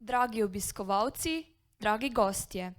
Dragi obiskovalci, dragi gostje,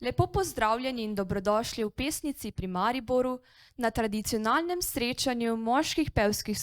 lepo pozdravljeni in dobrodošli v Pesnici pri Mariboru na tradicionalnem srečanju moških pevskih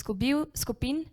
skupin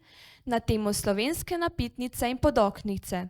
na temo Slovenske napitnice in podoknice,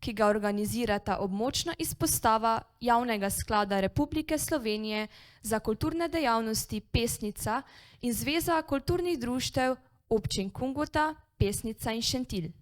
ki ga organizirata območna izpostava Javnega sklada Republike Slovenije za kulturne dejavnosti Pesnica in Zveza kulturnih društev občin Kungota, Pesnica in Šentilj.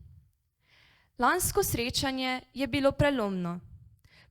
Lansko srečanje je bilo prelomno.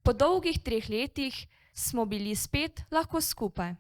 Po dolgih 3 letih smo bili spet lahko skupaj.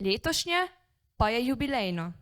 Letošnje pa je jubilejno.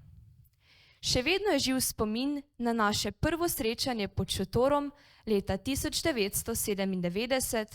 Še vedno je živ spomin na naše prvo srečanje pod šotorom leta 1997.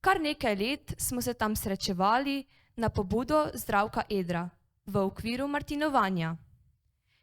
Kar nekaj let smo se tam srečevali na pobudo Zdravka Edra v okviru martinovanja.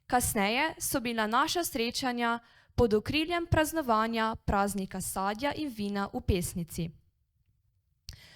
Kasneje so bila naša srečanja pod okriljem praznovanja praznika sadja in vina v Pesnici.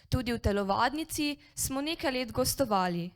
Tudi v telovadnici smo nekaj let gostovali,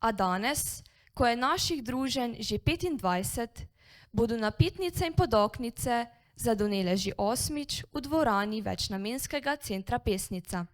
a danes, ko je naših druženj že 25, bodo napitnice in podoknice zadonele že 8. v dvorani večnamenskega centra Pesnica.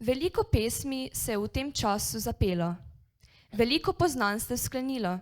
Veliko pesmi se je v tem času zapelo, veliko poznanstev sklenilo,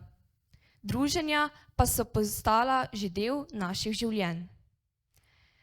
druženja pa so postala že del naših življenj.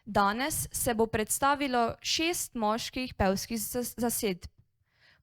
Danes se bo predstavilo 6 moških pevskih zasedb.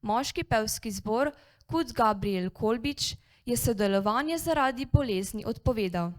Moški pevski zbor Kud Gabriel Kolbič je sodelovanje zaradi bolezni odpovedal.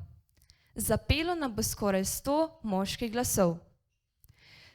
Zapelo nam bo skoraj 100 moških glasov.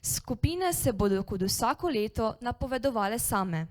Skupine se bodo kot vsako leto napovedovale same.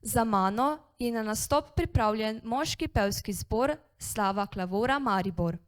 Za mano je na nastop pripravljen moški pevski zbor Slava Klavora Maribor.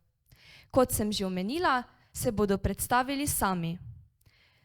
Kot sem že omenila, se bodo predstavili sami.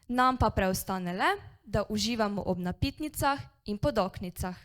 Nam pa preostane le, da uživamo ob napitnicah in podoknicah.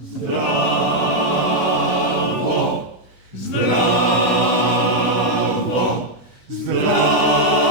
Zdravo, zdravo, zdravo,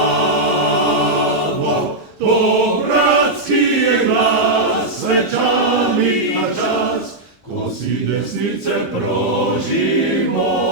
to bratski je glas, svečani na čas, ko si desnice prožimo.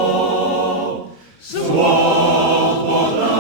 Svoboda,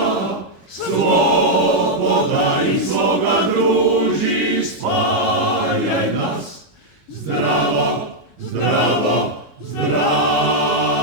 svoboda in sloga druži, spajaj nas. Zdravo, zdravo, zdravo,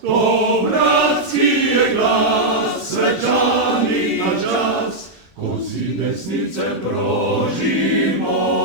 to bratski je glas, svečani na čas, ko si desnice prožimo.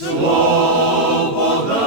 Svoboda,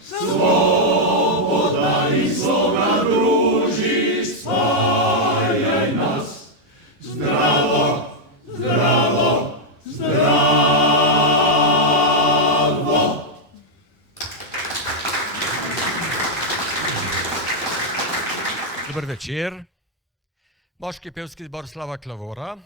svoboda in sloga druži, spajaj nas. Zdravo, zdravo, zdravo. Dober večer. Moški pevski zbor Slava Klavora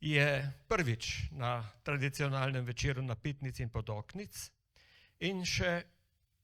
je prvič na tradicionalnem večeru napitnic in podoknic in še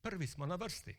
prvi smo na vrsti.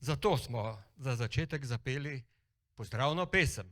Zato smo za začetek zapeli pozdravno pesem,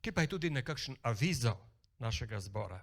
ki pa je tudi nekakšen avizo našega zbora.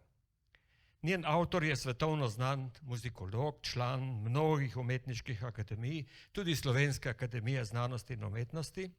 Njen avtor je svetovno znan muzikolog, član mnogih umetniških akademij, tudi Slovenske akademije znanosti in umetnosti,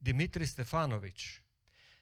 Dimitrij Stefanovič,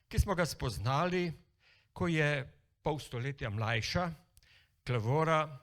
ki smo ga spoznali, ko je pol stoletja mlajša Klavora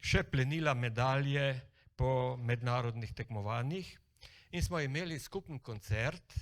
še plenila medalje po mednarodnih tekmovanjih in smo imeli skupen koncert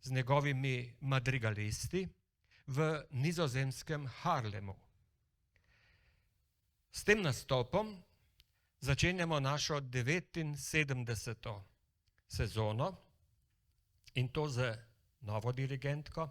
z njegovimi madrigalisti v nizozemskem Haarlemu. S tem nastopom začenjamo našo 79. sezono in to z novo dirigentko,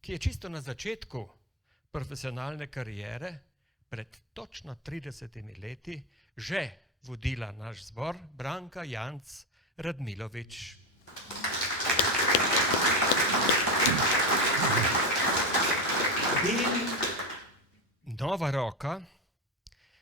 ki je čisto na začetku profesionalne kariere pred točno 30 leti že vodila naš zbor, Branka Janc Radmilovič. Nova roka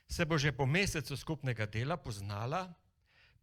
se bo že po mesecu skupnega dela poznala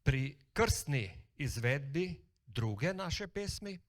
pri krstni izvedbi druge naše pesmi,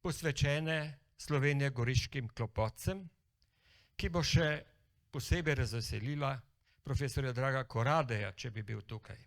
posvečene Slovenije goriškim klopotcem, ki bo še posebej razveselila profesorja Draga Koradeja, če bi bil tukaj.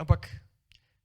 Ampak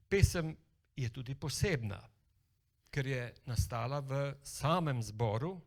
pesem je tudi posebna. ker je nastala v samem zboru.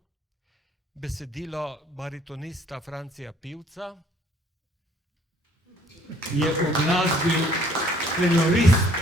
Besedilo baritonista Francija Pivca je uglasbil tenorist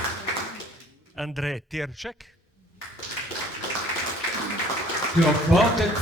Andrej Tiršek, klopotec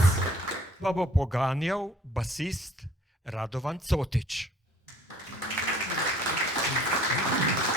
pa bo poganjal basist Radovan Cotič.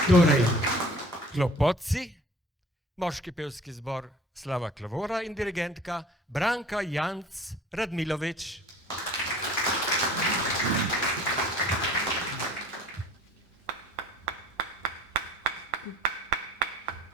Torej, klopotci, moški pevski zbor Slava Klavora in dirigentka Branka Janc Radmilovič.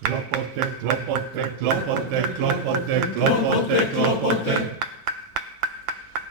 Klopote, klopote, klopote, klopote, klopote, klopote.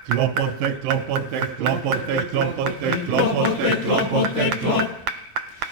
Klopote, klopote, klopote, klopote, klopote, klopote, klop.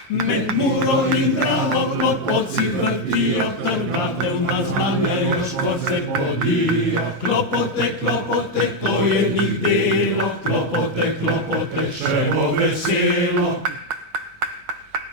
Med Muro in Dravo klopoci vrtijo, trgate v nas manjajo, škoce podijo. Klopote, klopote, to je njih delo, klopote, klopote, še bo veselo.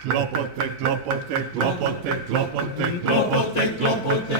Klopote, klopote, klopote, klopote, klopote, klopote.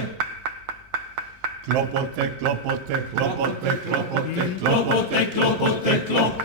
Klopote, klopote, klopote, klopote, klopote, klopote, klop.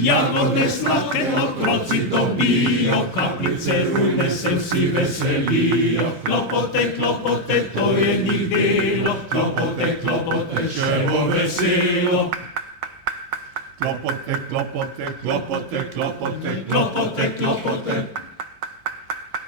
Jagode sladke otroci dobijo, kapljice rujne se vsi veselijo. Klopote, klopote, to je njih delo, klopote, klopote, še bo veselo. Klopote, klopote, klopote, klopote, klopote, klopote.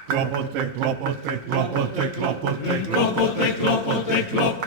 Klopote, klopote, klopote, klopote, klopote, klopote, klop.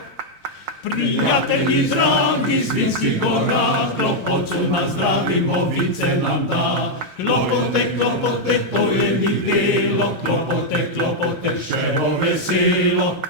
Prijatelji dragi z Vinskih gora, klopocu na zdravimo, vince nam da. Klopote, klopote, to je njih delo, klopote, klopote, še bo veselo.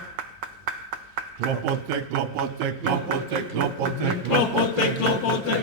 Klopote, klopote, klopote, klopote, klopote, klopote.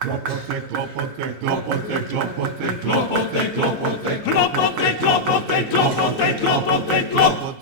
Klopote, klopote, klopote, klopote, klopote, klopote, klopote, klopote, klopote, klopote, klopot.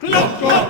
Klop, klop.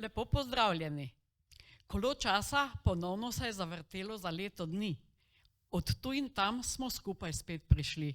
Lepo pozdravljeni. Kolo časa ponovno se je zavrtelo za leto dni. Od tu in tam smo skupaj spet prišli.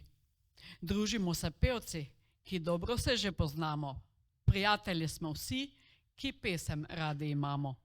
Družimo se pevci, ki dobro se že poznamo. Prijatelji smo vsi, ki pesem radi imamo.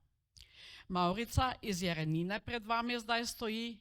Maurica iz Jerenine pred vami zdaj stoji,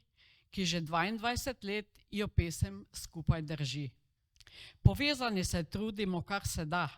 ki že 22 let jo pesem skupaj drži. Povezani se trudimo, kar se da,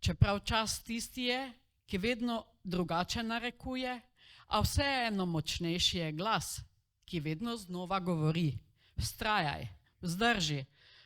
čeprav čas tisti je, ki vedno drugače narekuje, a vseeno močnejši je glas, ki vedno znova govori. Vztrajaj, vzdrži,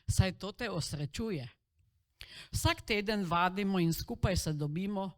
saj to te osrečuje. Vsak teden vadimo in skupaj se dobimo,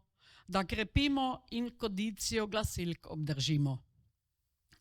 da krepimo in kondicijo glasilk obdržimo.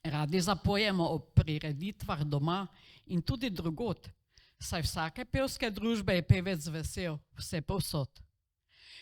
Radi zapojemo ob prireditvah doma in tudi drugod, saj vsake pevske družbe je pevec vesel, vse povsod.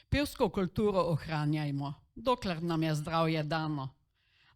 Pevsko kulturo ohranjajmo, dokler nam je zdravje dano.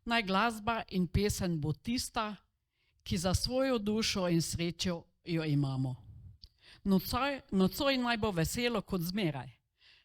Naj glasba in pesem bo tista, ki za svojo dušo in srečo jo imamo. Nocoj naj bo veselo kot zmeraj,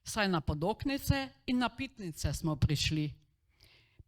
saj na podoknice in napitnice smo prišli.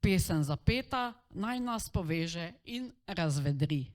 Pesem zapeta naj nas poveže in razvedri.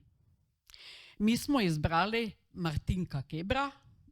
Mi smo izbrali Martinka Kebra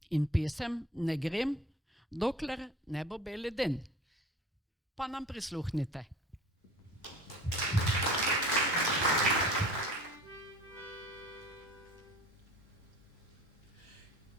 in pesem Ne grem, dokler ne bo beli den. Pa nam prisluhnite.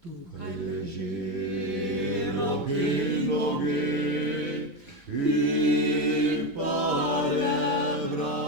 Tukaj leži nogi, nogi in parebra,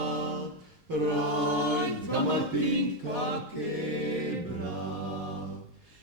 rajca Martinka Kebra.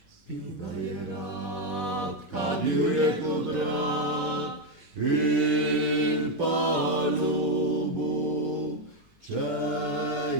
Spiva je rad, kadil je kot rad in pa ljubu, če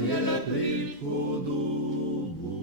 je le pritko dubu.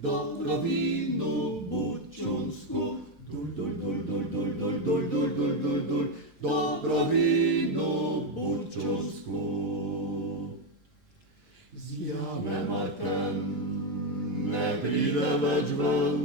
Dobro vino bučonsko, dobro vino Zjame matem ne pride več ven,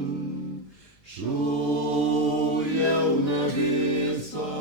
šuje v nebesa,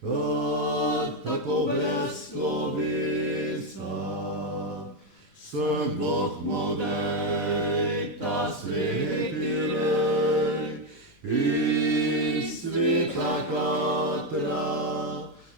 kar tako brez slovesa. Se Bog modej, ta sveti rej, in sveta Katra,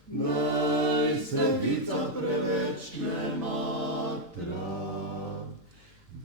naj se vica preveč ne matra.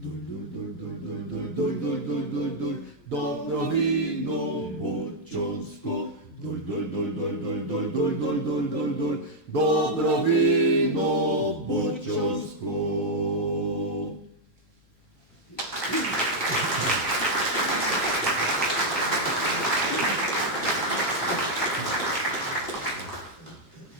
Dul, dul, dul, dul, dul, dul, dul, dul, dul, dul, dul, dobro vino bučonsko. Dul, dul, dul, dul, dul, dul, dul, dul, dul, dul, dul, dobro vino bučonsko.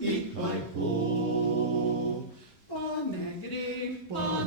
I kaj ho. Pa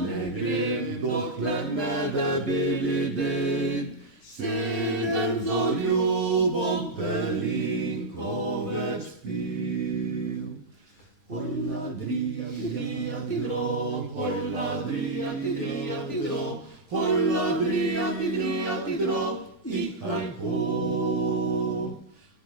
ne grem, dokler ne debeli dej, sedem za ljubom pelinkovec pil. Holla drija ti dro, holla drija ti dro, holla drija ti dro, i kaj ho.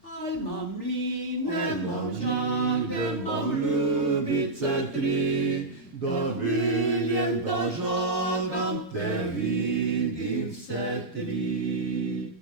Al mam mline, mam žage, mam ljubice tri, da viljem, da žagam, te vidim vse tri.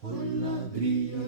Holla drija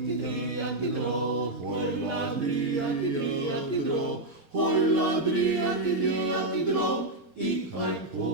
ti dro, holla drija ti dro, holla drija ti dro, i kaj ho.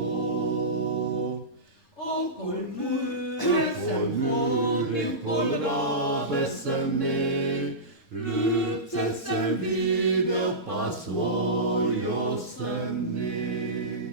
Okol mure sem hodil, kol rave sem imel, ljubce sem videl, pa svojo sem imel.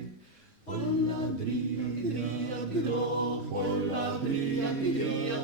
Holla drija ti dro, holla drija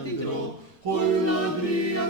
ti dro, holla drija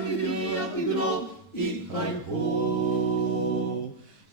ti dro, i kaj ho.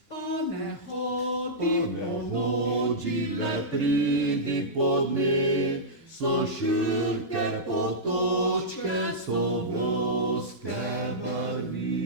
Pa ne hodi po noči, le pridi po dne, so šurke, potočke, so voske barvi.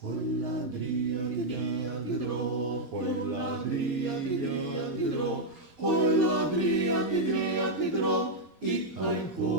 Holla drija ti dro, holla drija ti dro, holla drija ti dro, i kaj ho.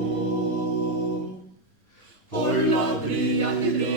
Holla drija ti dro,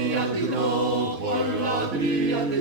holla drija ti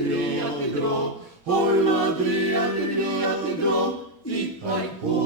dro, holla drija ti dro, i kaj ho.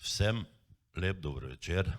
Vsem lep dobro večer,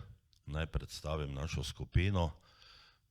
naj predstavim našo skupino.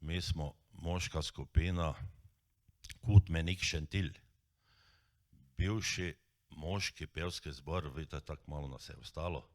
Mi smo moška skupina Kutmenik Šentilj. Bivši moški pevski zbor, vidite, tako malo nas je ostalo.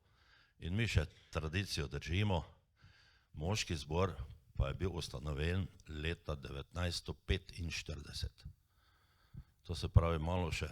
In mi še tradicijo držimo. Moški zbor pa je bil ustanovljen leta 1945. To se pravi malo še,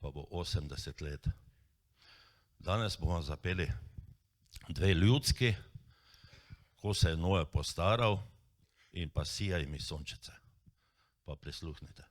pa bo 80 let. Danes bomo zapeli dve ljudski, Ko se je Noe postaral in pa Sijaj mi sončice. Pa prisluhnite.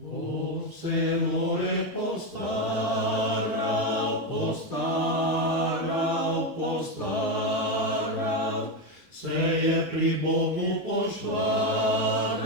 Ko se je Noe postaral, se je pri Bogu pošvaral,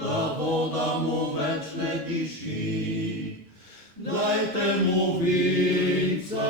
da voda mu več ne diši. Dajte mu vinca,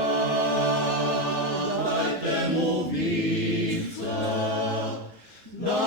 da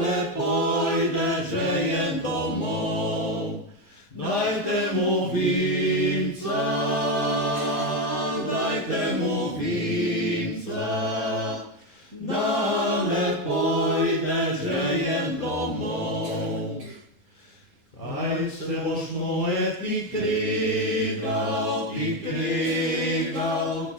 ne pojde žejen domov. Dajte mu vinca, da ne pojde žejen domov.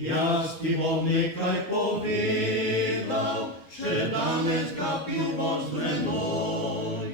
Jaz ti bom nekaj povedal, še danes ga pil bom z menoj.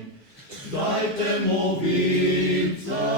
Dajte mu vinca,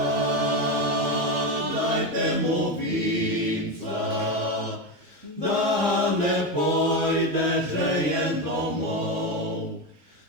da ne pojde žejen domov.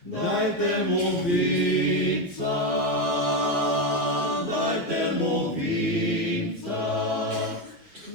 Dajte mu vinca,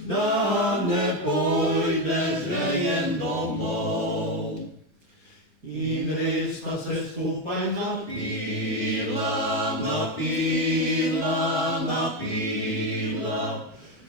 da ne pojde žejen domov. In res sta se skupaj napila,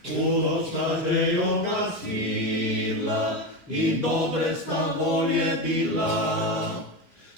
hudo sta žejo gasila in dobre sta volje bila.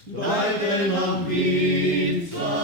Dajte nam vinca,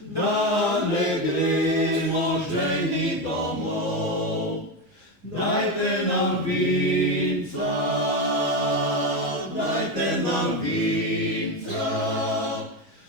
da ne gremo žejni domov. Dajte nam vinca,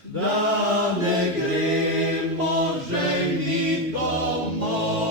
da ne gremo žejni domov.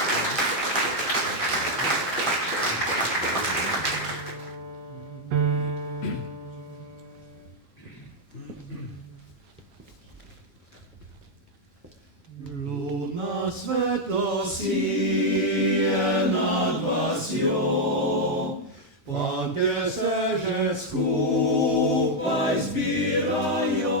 Svetlo sije nad vasjo, fantje se že skupaj zbirajo,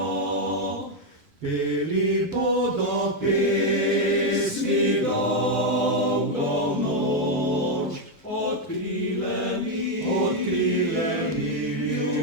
peli bodo pesmi dolgo v noč, odkrile mi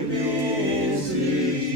ljubezni.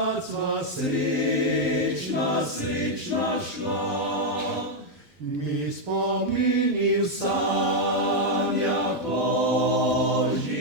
takrat sva srečna, srečna šla. Mi spomini v sanjah oživi,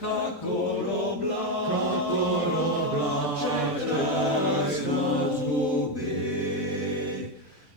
kakor oblaček trajno zgubi.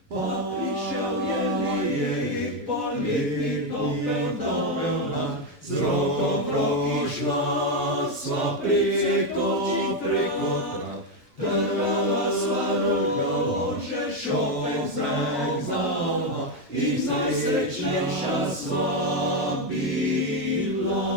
Pa prišel je lijek, poletni topel dan, z roko v roki šla sva preko trav. Trgala sva rože, šopek zama in najsrečnejša sva bila.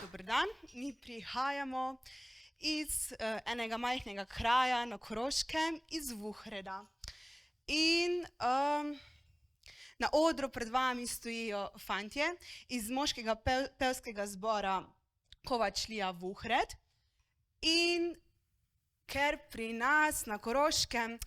Dober dan, mi prihajamo iz enega majhnega kraja na Koroškem, iz Vuhreda. In na odru pred vami stojijo fantje iz moškega pevskega zbora Kovačlija Vuhred. In ker pri nas na Koroškem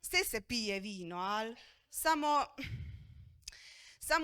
se pije vino, ali samo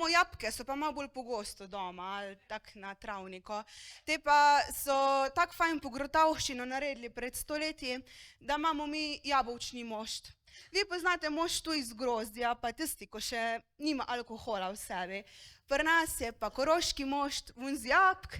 jabolka so pa malo bolj pogosto doma, ali tak na travniku. Te pa so tak fajn pogrotavščino naredili pred stoletji, da imamo mi jabolčni mošt. Vi poznate mošt tu iz grozdja, pa tisti, ko še nima alkohola v sebi. Pri nas je pa koroški mošt vun z jabolk,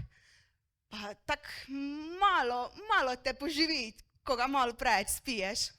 pa tak malo te poživi, ko ga malo preveč spiješ.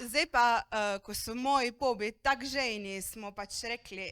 Zdaj pa, ko so moji pobi tak žejni, smo pač rekli,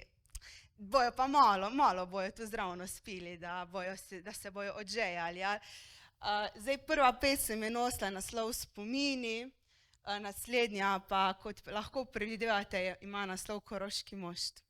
bojo pa malo bojo tu zravno spili, da se bojo odžejali. Zdaj prva pesem je nosila naslov Spomini, naslednja pa, kot lahko predvidevate, ima naslov Koroški mošt.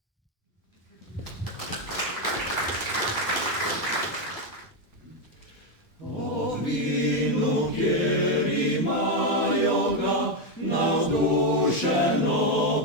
O vinu, kjer imajo ga navdušeno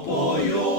pojo,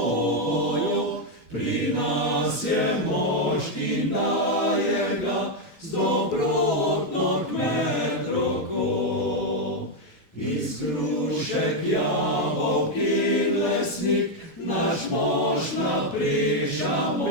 pri nas je mošt in daje ga z dobrotno kmet roko. Iz hrušek, jabolk in lesnik naš mošt naprišamo,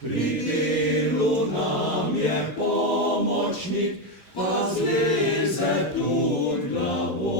pri delu nam je pomočnik, pa zleze tudi glavo.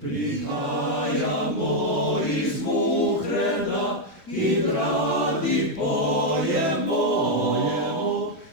Prihajamo iz Vuhreda in radi pojemo,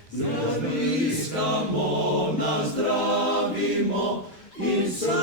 zavriskamo, nazdravimo in se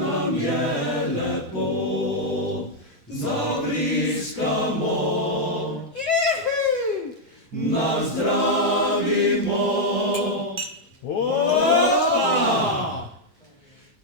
nam je lepo. Zavriskamo, nazdravimo,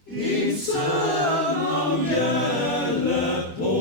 in se nam je lepo.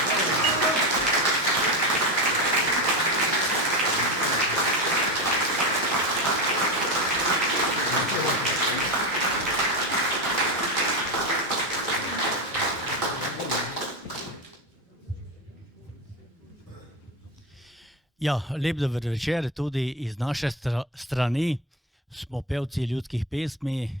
Ja, lep dober večer tudi iz naše strani. Smo pevci ljudskih pesmi,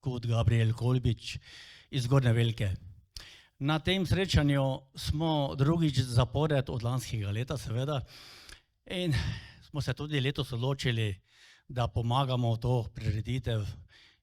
kot Gabriel Kolbič iz Gornje Velike. Na tem srečanju smo drugič zapored od lanskega leta, seveda, in smo se tudi letos odločili, da pomagamo to prireditev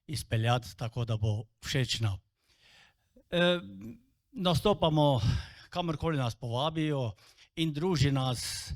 izpeljati tako, da bo všečna. Nastopamo, kamorkoli nas povabijo in druži nas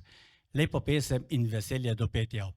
lepo pesem in veselje do petja.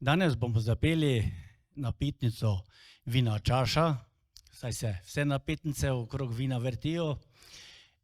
Danes bomo zapeli napitnico Vina čaša, saj se vse napitnice okrog vina vrtijo,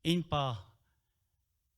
in pa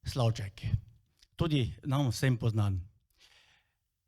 Slavček, tudi nam vsem poznan.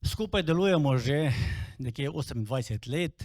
Skupaj delujemo že nekje 28 let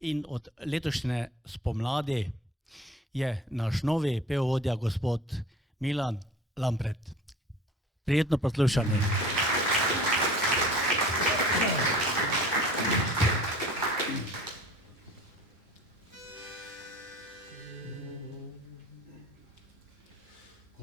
in od letošnje spomladi je naš novi pevovodja gospod Milan Lampret. Prijetno poslušanje.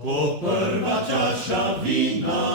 Ko prva čaša vina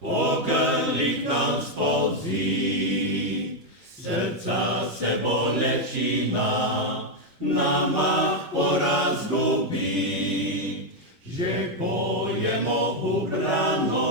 po grlih nam spolzi, brano,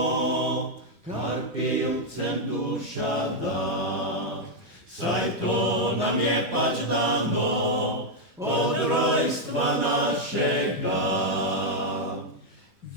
kar pevcem duša da. Saj to nam je pač dano od rojstva našega.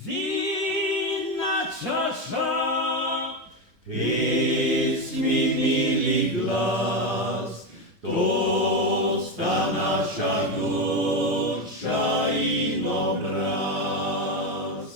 Vina čaša, pesmi mili glas, to sta naša duša in obraz.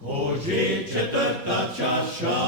Ko že četrta čaša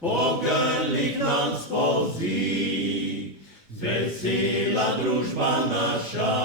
po grlih nam spolzi, vesela družba naša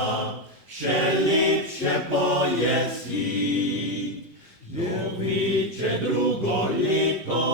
še lepše pojesi. Joviče drugo leto,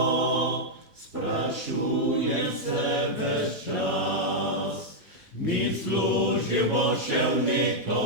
sprašujem se ves čas, mi služil bo še vneto,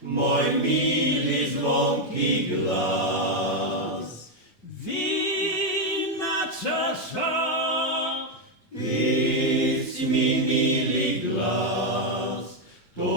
moj mili zvonki glas. Vina čaša, pesmi mili glas, to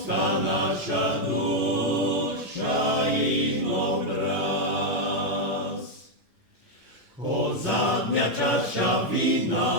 sta naša duša in obraz. Ko zadnja čaša vina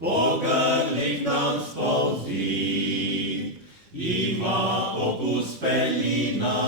po grlih nam spolzi, ima okus pelina,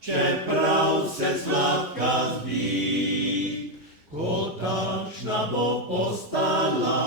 čeprav se sladka zdi. Ko takšna bo postala,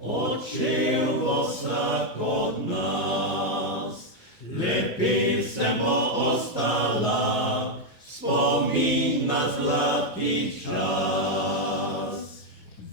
odšel bo vsak od nas. Le pesem bo ostala, spomin na zlati čas.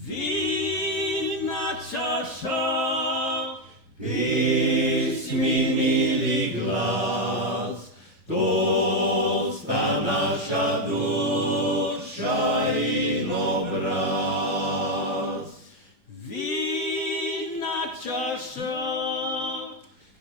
Vina čaša, pesmi mili glas, to sta naša duša in obraz. Vina čaša,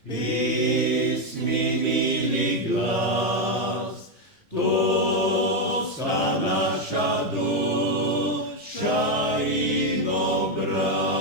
pesmi mili glas, to sta naša duša in obraz.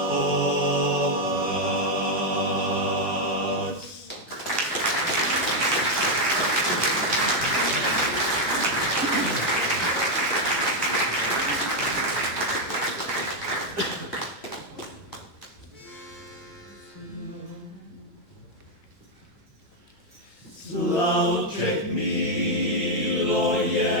Slavček milo je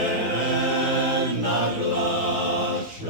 naglašal,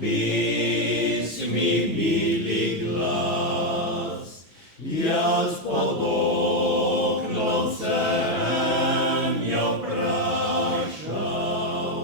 pesmi mili glas. Jaz pod oknom sem jo vprašal,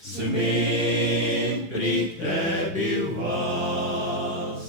smem pri tebi v vas.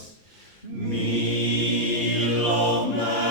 Milo me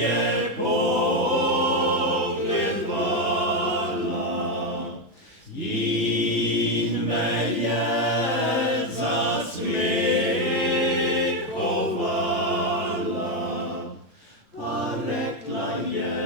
je pogledala in me je zasmehovala, pa rekla je,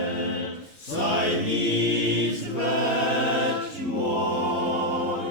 saj nis več moj,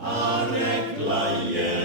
a rekla je,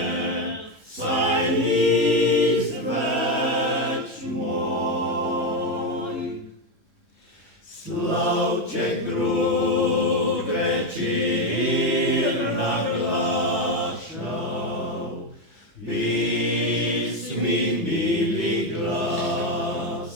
saj nis več moj. Slavček drug večer naglašal, pesmi mili glas.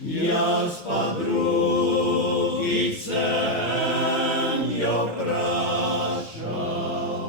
Jaz pa drugič sem jo vprašal,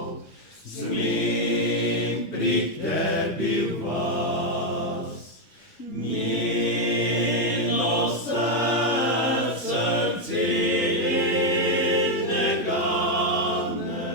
smem pri tebi v vas. Njeno srce ne gane,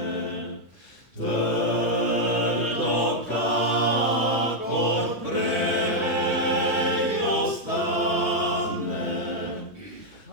trdo kakor prej ostane.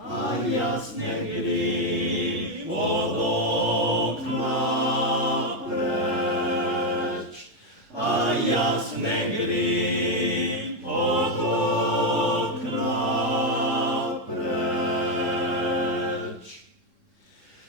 A jaz ne grem od okna preč, a jaz ne grem od okna preč.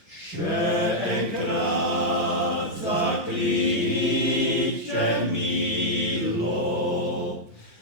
Še enkrat zakliče milo,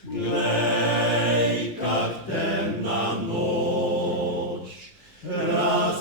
glej, kak temna noč,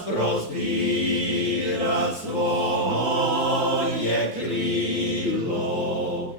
razprostira svoje krilo,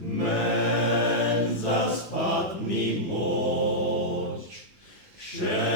men zaspat ni moč, še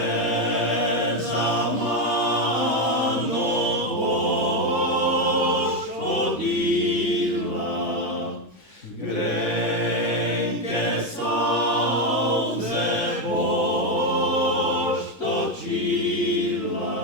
za mano boš hodila, grenke solze boš točila,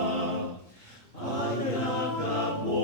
a jaga bo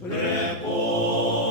prepozno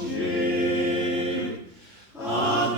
že, a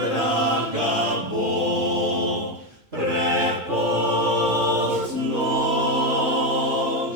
draga bo prepozno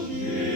že.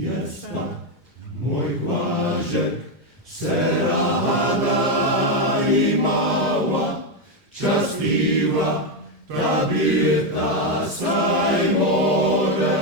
Jespa, moj Blažek, se rada imava, častiva, ta birta saj mora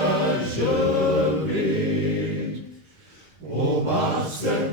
živeti. Oba se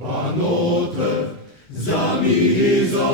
pa noter za mizo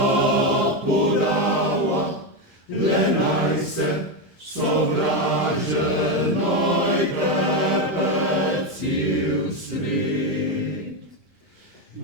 podava, le naj se sovraženoj tebe cel svet.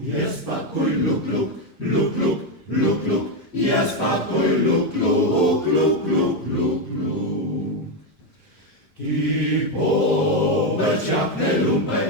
Jaz pa kuj luk, luk, luk, luk, luk, luk, jaz pa kuj luk, luk, luk, luk, luk, luk. Ki povečakne lumpe,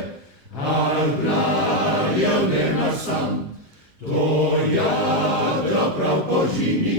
al glajev nema sam, to jadra prav po žini,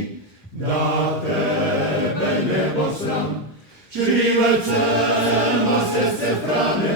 da tebe ne bo sram. Črivelcema se frane,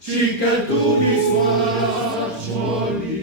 čikel tudi svačo li.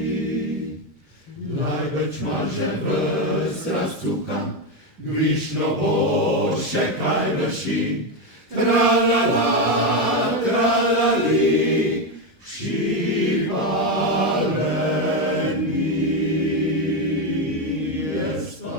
Največ maže vrst razcukam, gvišno bo še kaj vrši. Tralala, tralali, vši valeni. Jaz pa,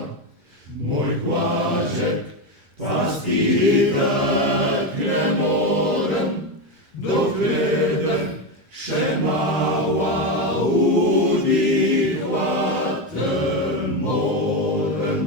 moj Blažek, pasti tak ne morem, dokler še mala udihvati morem.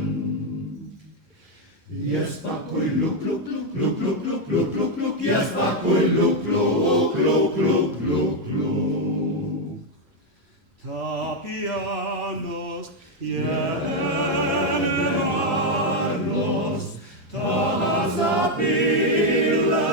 Jaz pa kuj luk, luk, luk, luk, luk, luk, luk, luk, luk, jaz pa kuj luk, luk, luk, luk, luk, luk. Ta pijanost je nevarnost, ta zapila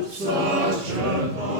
vsačega.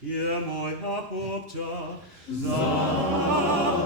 Je moj apopča zapelava,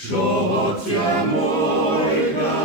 šovocija mojega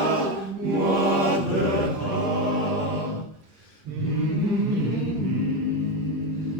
mladeha.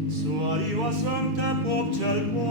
Svariva sem te popčelko,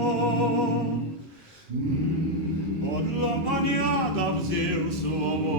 od lopanjada vzel slovo.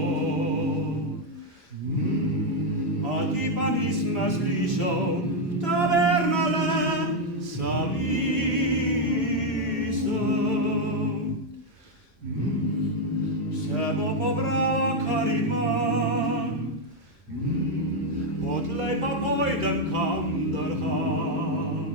A ti pa nisme slišal, tavernale saviso. Vse bo pobrala, kar imam, odlej pa pojdem kam drham.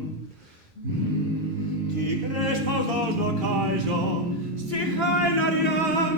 Ti greš pa vzdolž do kajžo, s cihajnarjem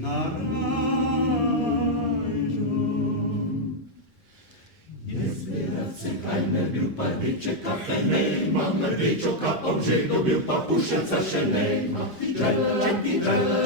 na rajžo. Jaz gledalce kaj ne bil, pa rdeče kape nema, rdečo kapo že dobil, pa pušeca še nema. Čati drala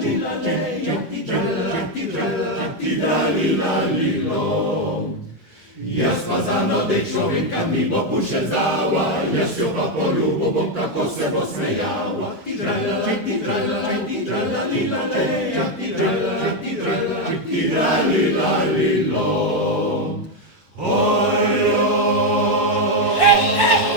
lila leja, čati drala lila lilo. Jaz pa za nodej človeka mi bo pušec dala, jaz jo pa poljubo bom, kako se bo smejala. Čati drala lila leja, čati drala lila lilo.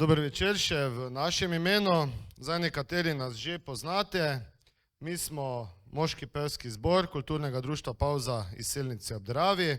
Dober večer še v našem imenu. Zdaj nekateri nas že poznate. Mi smo moški pevski zbor Kulturnega društva Pavza iz Selnice ob Dravi.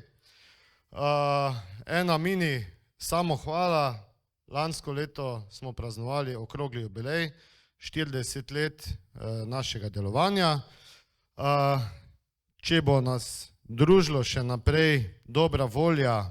Ena mini samohvala. Lansko leto smo praznovali okrogli jubilej, 40 let našega delovanja. Če bo nas družilo še naprej dobra volja,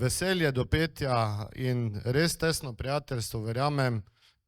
veselje do petja in res tesno prijateljstvo, verjamem,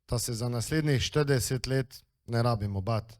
da se za naslednjih 40 let ne rabimo bati.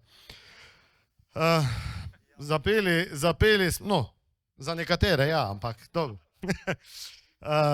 Zapeli smo, no, za nekatere ja, ampak dobro.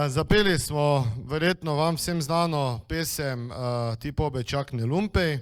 Zapeli smo verjetno vam vsem znano pesem Ti pobe čak ne lumpej.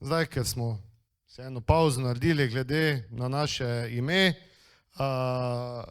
Zdaj, ker smo se eno pauzo naredili glede na naše ime,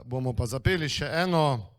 bomo pa zapeli še eno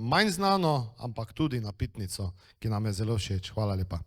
manj znano, ampak tudi napitnico, ki nam je zelo všeč. Hvala lepa.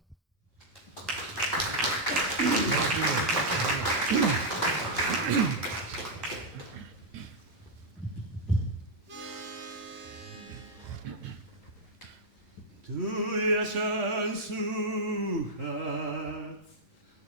Tu jesen suhec,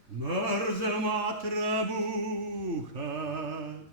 mrzel matra buhec.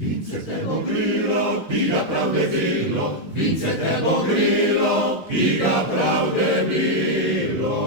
Vince te bo grilo, piga prav debilo, vince te bo grilo, piga prav debilo.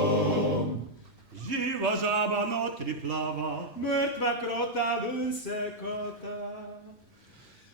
Živa žaba notri plava, mrtva krota ven se kota.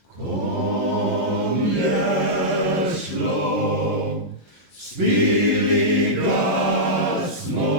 Kom je šlo, spili ga smo,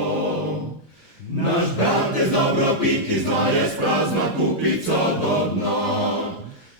naš brat je z dobro piti zna, je sprazna kupico do dna.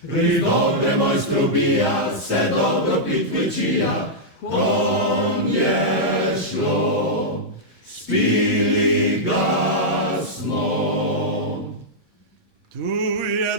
Pri dobre mojstru bija se dobro pit večija, kom je šlo, spili ga smo. Tu je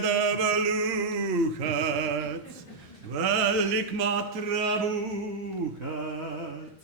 debeluhec, velik matra buhec.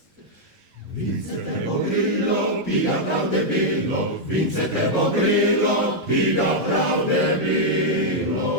Vince te bo grilo, piga prav debilo, vince te bo grilo, piga prav debilo.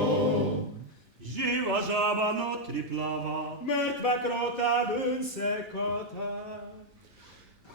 Živa žaba notri plava, mrtva krota ven se kota.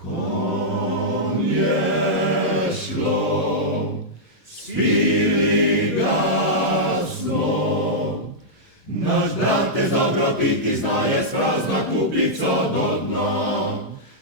Kom je šlo, spili ga smo, naš brat te dobro piti zna, je sprazna kupico do dna.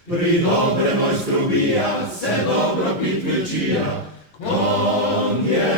Pri dobre mojstru bija se dobro pit večija, kom je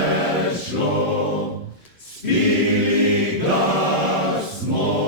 šlo, spili ga smo.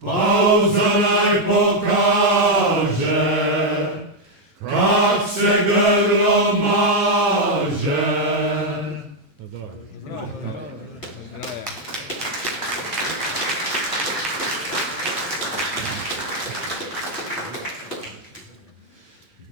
Pauza naj pokaže, kak se grlo maže.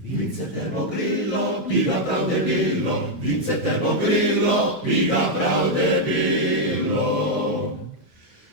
Vince te bo grilo, piga prav debilo, vince te bo grilo, piga prav debilo.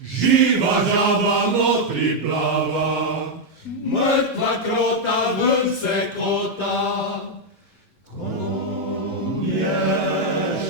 Živa žaba notri plava, mrtva krota ven se kota. Kom je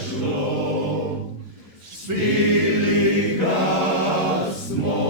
šlo, spili ga smo,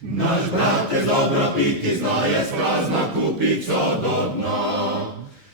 naš brat je dobro piti zna, je sprazna kupico do dna.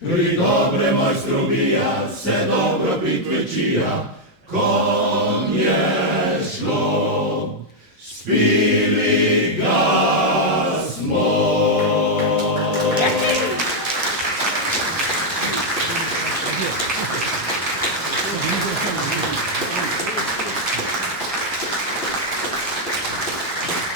Pri dobre mojstru bija se dobro pit večija, kom je šlo, spili ga smo.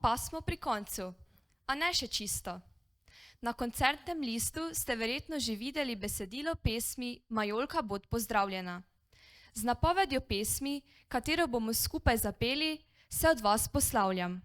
Pa smo pri koncu, a ne še čisto. Na koncertnem listu ste verjetno že videli besedilo pesmi Majolka bod pozdravljena. Z napovedjo pesmi, katero bomo skupaj zapeli, se od vas poslavljam.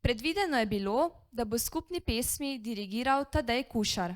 Predvideno je bilo, da bo skupni pesmi dirigiral Tadej Kušar.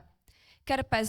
Ker pa je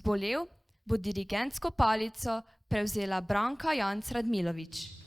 zbolel, bo dirigentsko palico prevzela Branka Janc Radmilovič.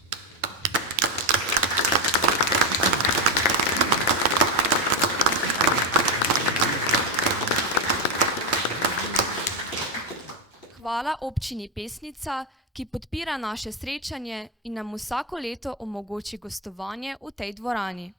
hvala občini Pesnica, ki podpira naše srečanje in nam vsako leto omogoči gostovanje v tej dvorani.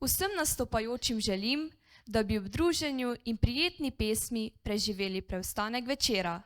Vsem nastopajočim želim, da bi ob druženju in prijetni pesmi preživeli preostanek večera.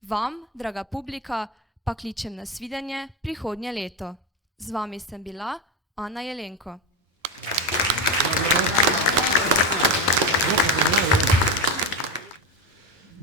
Vam, draga publika, pa kličem na svidenje prihodnje leto. Z vami sem bila Ana Jelenko.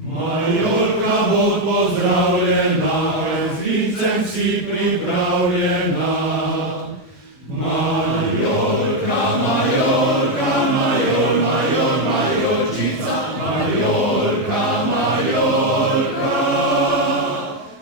Majorka bo pozdravljena, z vincem si pripravljena. Majorka, Majorka, Major, Major, Majorčica, Majorka, Majorka,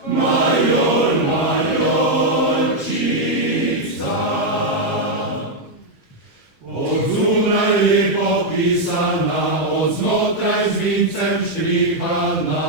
Major, Majorčica. Od zunaj lepo pisana, od znotraj z vincem štrihana.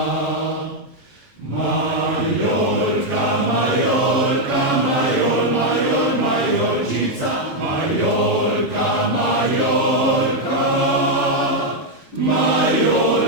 Majorka, Majorka, Major, Major, Majorčica, Majorka, Majorka, Major,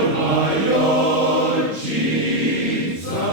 Majorčica.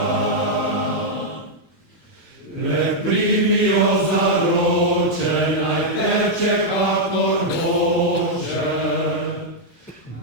Le primi jo za roče, naj teče kakor može.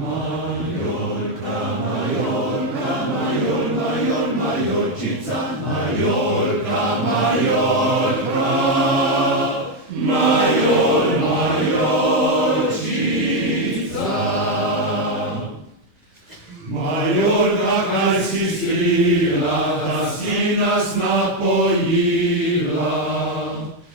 Majorka, Majorka, Major, Major, Majorčica, Majorka, Majorka, Major, Majorčica. Majorka, kaj si skrila, da si nas napojila.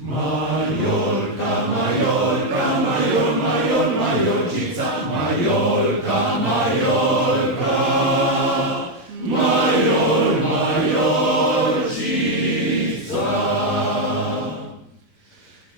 Majorka, Majorka, Major, Major, Majorčica, Majorka, Majorka, Major, Majorčica.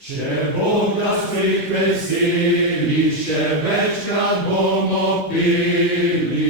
Če Bog da spet veseli, še večkrat bomo peli.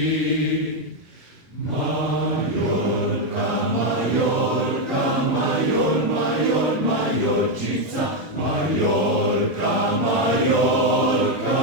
Majorka, Majorka, Major, Major, Majorčica, Majorka, Majorka,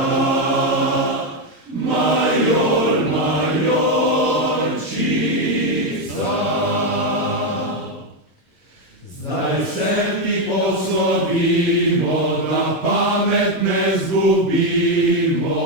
Major, Majorčica. Zdaj se ti poslovimo, da pamet ne zgubimo.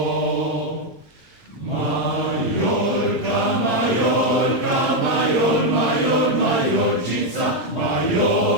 Majorka, Majorka, Major, Major, Majorčica, Major.